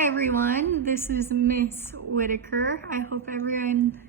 Hi everyone, this is Miss Whitaker. I hope everyone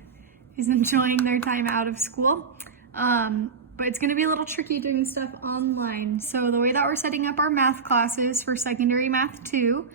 is enjoying their time out of school. But it's gonna be a little tricky doing stuff online. So the way that we're setting up our math classes for secondary math 2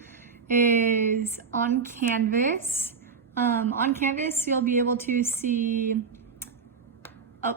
is on Canvas. On Canvas, you'll be able to see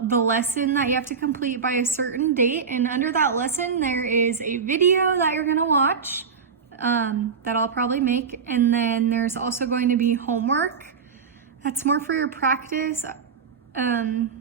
the lesson that you have to complete by a certain date. And under that lesson, there is a video that you're gonna watch that I'll probably make. And then there's also going to be homework. That's more for your practice. I'm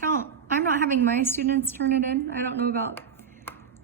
not having my students turn it in. I don't know about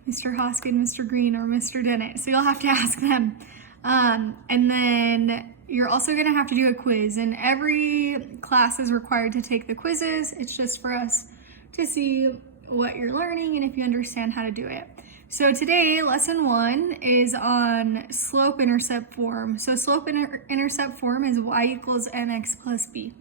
Mr. Hoskin, Mr. Green, or Mr. Dennett, so you'll have to ask them. And then you're also gonna have to do a quiz, and every class is required to take the quizzes. It's just for us to see what you're learning and if you understand how to do it. So today, lesson 1 is on slope-intercept form. So slope-intercept form is y equals mx plus b.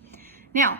Now,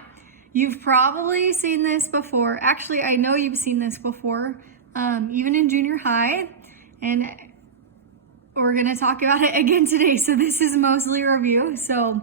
you've probably seen this before. Actually, I know you've seen this before, even in junior high, and we're gonna talk about it again today. So this is mostly a review. So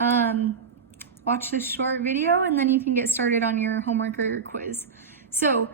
watch this short video and then you can get started on your homework or your quiz. So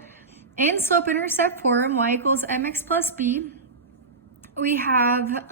in slope-intercept form, y equals mx plus b, we have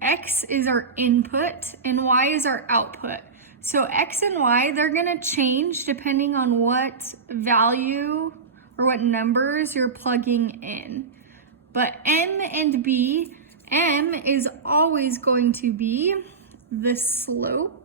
x is our input and y is our output. So x and y, they're gonna change depending on what value or what numbers you're plugging in. But m and b, m is always going to be the slope,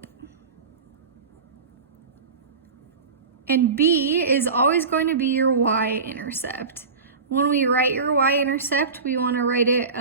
and b is always going to be your y-intercept. When we write your y-intercept, we want to write it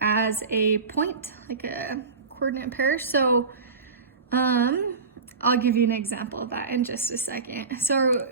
as a point, like a coordinate pair. So I'll give you an example of that in just a second. So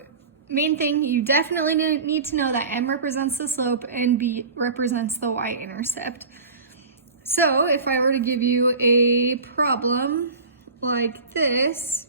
main thing, you definitely need to know that m represents the slope and b represents the y-intercept. So if I were to give you a problem like this,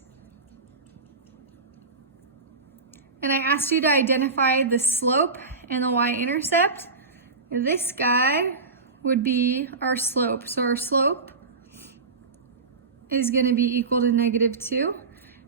and I asked you to identify the slope and the y-intercept, this guy would be our slope. So our slope is going to be equal to -2,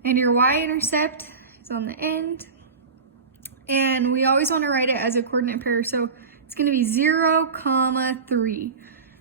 and your y-intercept is on the end. And we always want to write it as a coordinate pair, so it's going to be 0, 3.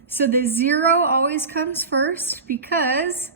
So the 0 always comes first because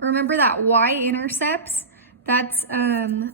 remember that y-intercepts, that's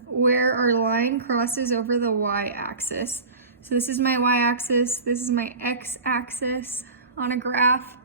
where our line crosses over the y-axis. So this is my y-axis, this is my x-axis on a graph.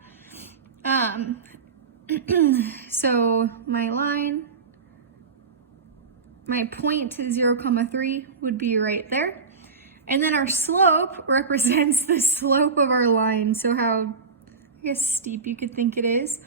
So my line, my point 0, 3 would be right there. And then our slope represents the slope of our line. So how, I guess, steep you could think it is.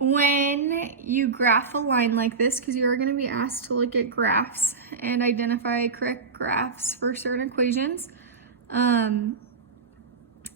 When you graph a line like this, because you are going to be asked to look at graphs and identify correct graphs for certain equations,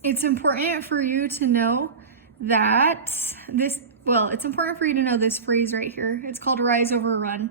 it's important for you to know that it's important for you to know this phrase right here. It's called rise over run.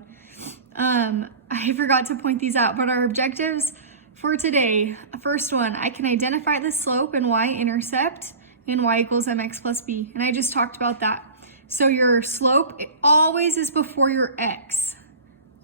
I forgot to point these out, but our objectives for today, first one, I can identify the slope and y-intercept in y equals mx plus b, and I just talked about that. So your slope, it always is before your x.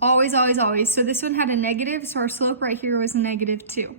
Always, always, always. So this one had a negative, so our slope right here was -2.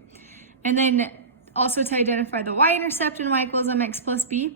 And then also to identify the y-intercept in y equals mx plus b,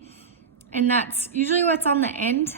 and that's usually what's on the end.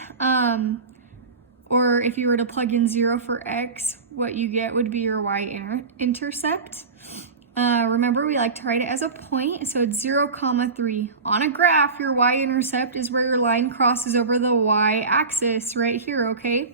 Or if you were to plug in 0 for x, what you get would be your y-intercept. Remember, we like to write it as a point, so it's 0, 3. On a graph, your y-intercept is where your line crosses over the y-axis right here, okay?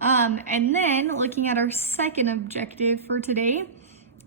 And then, looking at our second objective for today,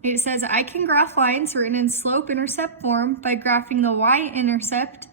it says, I can graph lines written in slope-intercept form by graphing the y-intercept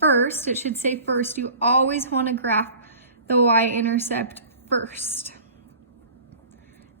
first. It should say first. You always want to graph the y-intercept first.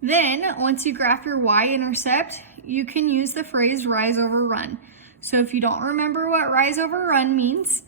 Then, once you graph your y-intercept, you can use the phrase rise over run. So if you don't remember what rise over run means,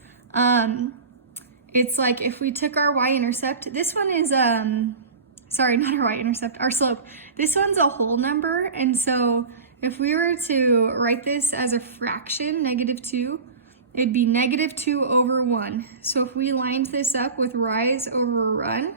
it's like if we took our y-intercept, this one is, sorry, not our y-intercept, our slope. This one's a whole number, and so if we were to write this as a fraction, -2, it'd be -2 over 1. So if we lined this up with rise over run,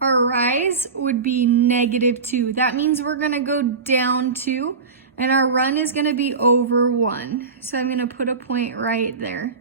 our rise would be -2. That means we're gonna go down 2, and our run is gonna be over 1. So I'm gonna put a point right there.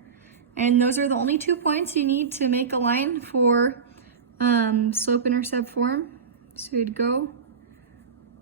And those are the only 2 points you need to make a line for slope-intercept form. So we'd go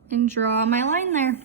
and draw my line there.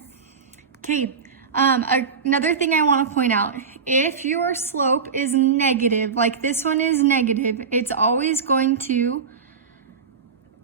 Okay, another thing I want to point out, if your slope is negative, like this one is negative, it's always going to,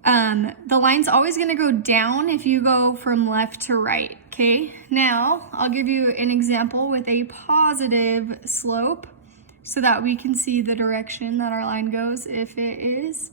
the line's always going to go down if you go from left to right, okay? Now, I'll give you an example with a positive slope so that we can see the direction that our line goes if it is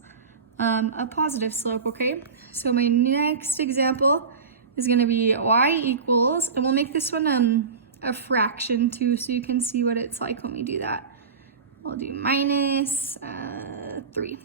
a positive slope, okay? So my next example is gonna be y equals, and we'll make this one a fraction too, so you can see what it's like when we do that. We'll do minus 3.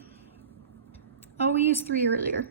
Oh, we used 3 earlier.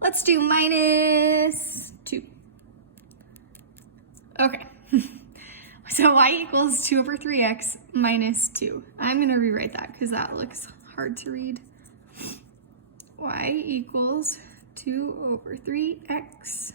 Let's do minus 2. Okay. So y equals 2 over 3x minus 2. I'm gonna rewrite that because that looks hard to read. Y equals 2 over 3x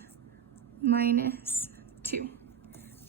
minus 2.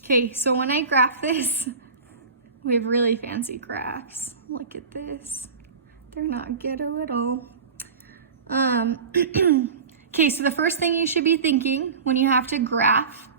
Okay, so when I graph this, we have really fancy graphs. Look at this. They're not ghetto at all. Okay, so the first thing you should be thinking when you have to graph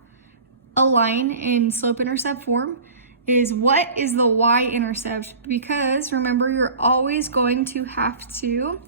a line in slope-intercept form is, what is the y-intercept? Because remember, you're always going to have to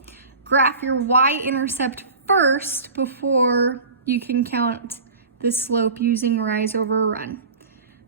graph your y-intercept first before you can count the slope using rise over run.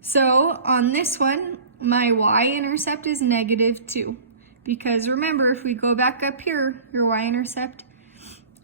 So on this one, my y-intercept is -2. Because remember, if we go back up here, your y-intercept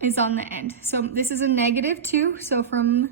is on the end. So this is a -2. So from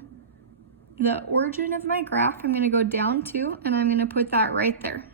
the origin of my graph, I'm gonna go down 2, and I'm gonna put that right there.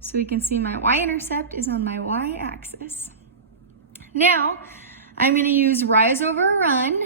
So we can see my y-intercept is on my y-axis. Now, I'm gonna use rise over run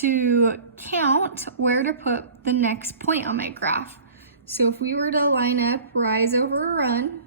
to count where to put the next point on my graph. So if we were to line up rise over run,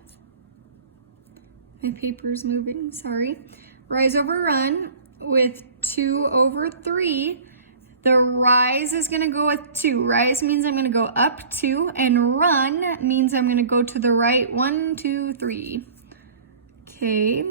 my paper's moving, sorry. Rise over run with 2 over 3, the rise is gonna go with 2. Rise means I'm gonna go up 2, and run means I'm gonna go to the right 1, 2, 3. Okay,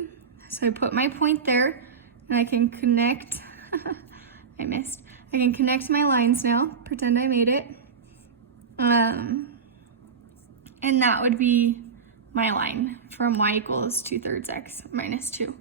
so I put my point there, and I can connect, I missed. I can connect my lines now, pretend I made it. And that would be my line from y equals 2/3 x minus 2.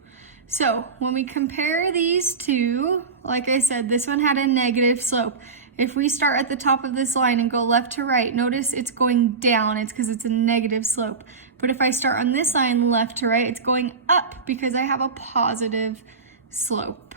So when we compare these two, like I said, this one had a negative slope. If we start at the top of this line and go left to right, notice it's going down. It's because it's a negative slope. But if I start on this line left to right, it's going up because I have a positive slope.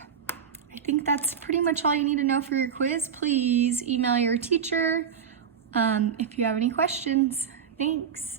I think that's pretty much all you need to know for your quiz. Please email your teacher if you have any questions. Thanks.